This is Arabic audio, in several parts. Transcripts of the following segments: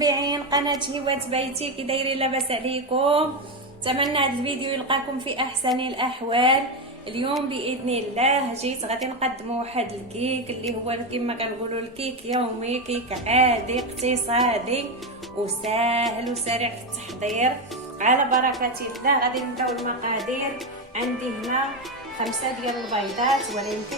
متابعين قناه شهيوات بيتي، كي دايرين؟ لاباس عليكم؟ اتمنى هذا الفيديو يلقاكم في احسن الاحوال. اليوم باذن الله جيت غادي نقدموا واحد الكيك اللي هو كما كنقولوا الكيك يومي، كيك عادي اقتصادي وسهل وسريع في التحضير على بركه الله. غادي نبداو المقادير. عندي هنا 5 ديال البيضات، ولا يمكن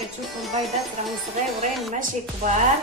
كتشوفوا البيضات راهم صغيورين ماشي كبار،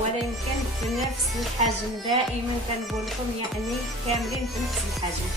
ولا يمكن في نفس الحجم. دائما كنقول لكم يعني كاملين في نفس الحجم.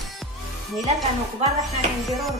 الا كانوا كبار حنا غنديروا 4.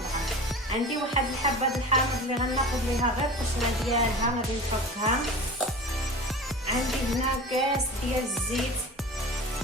عندي واحد الحبه د الحامض اللي غناخذ ليها غير القشره ديالها غادي نحطها. عندي هنا كاس ديال الزيت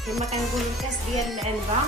كما كنقولوا كاس ديال العنبه،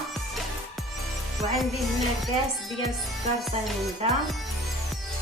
وعندي هنا كاس ديال السكر سنيده.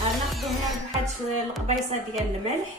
غناخذوا هنا واحد القبيصه ديال الملح.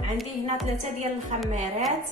عندي هنا 3 ديال الخمارات،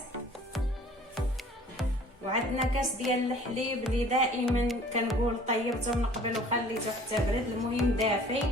وعندنا كاس ديال الحليب اللي دائما كنقول طيبته من قبل وخليته حتى برد، المهم دافي.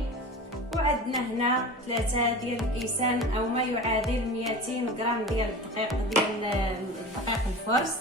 وعندنا هنا 3 ديال الكيسان او ما يعادل 200 غرام ديال الدقيق الفرز.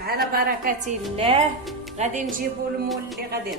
على بركه الله غادي نجيبوا المول اللي غادي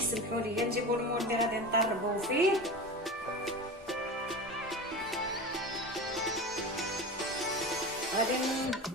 سمحوا لي، نجيبوا المول اللي غادي نطربوا فيه.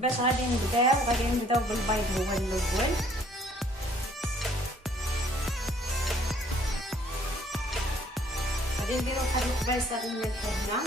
باش غادي نبداو بالبيض هو الاول. غادي نديرو واحد القبيصه د الملح هنا.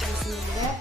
بسم الله.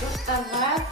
الطباخ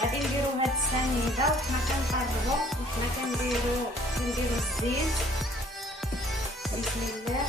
غادي نديرو هاد السنيده وحنا كنقربو وحنا كنديرو الزيت. بسم الله.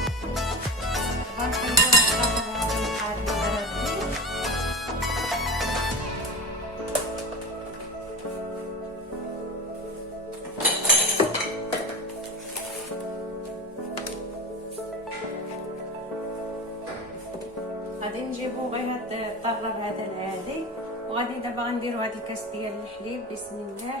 غادي نجيبو غير هاد الطرب هذا العادي، وغادي دابا غنديرو هاد الكاس ديال الحليب. بسم الله.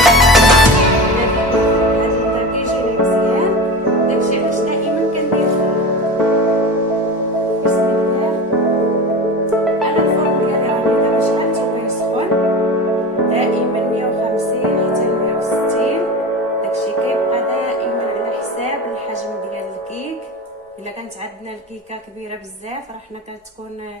الكيكه كبيره بزاف راه حنا كتكون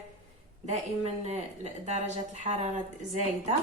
دائما درجه الحراره زايده.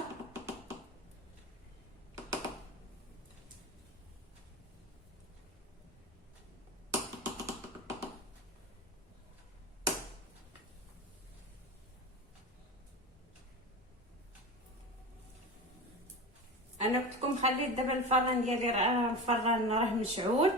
انا قلت لكم خليت دابا الفران ديالي راه مشعول،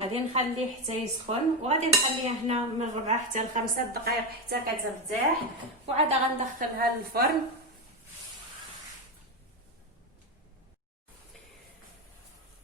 غادي نخليه حتى يسخن وغادي نخليه هنا من 4 حتى ل 5 دقائق حتى كترتاح، وعاد غندخلها للفرن.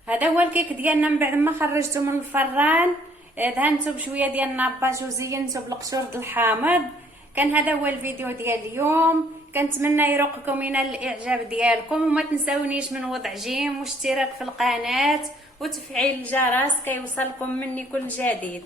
هذا هو الكيك ديالنا من بعد ما خرجته من الفران. دهنته بشويه ديال الناباج وزينته بالقشور د الحامض. كان هذا هو الفيديو ديال اليوم، كنتمنى يروقكم ينال الاعجاب ديالكم، وما تنساونيش من وضع جيم واشتراك في القناه وتفعيل الجرس كيوصلكم مني كل جديد.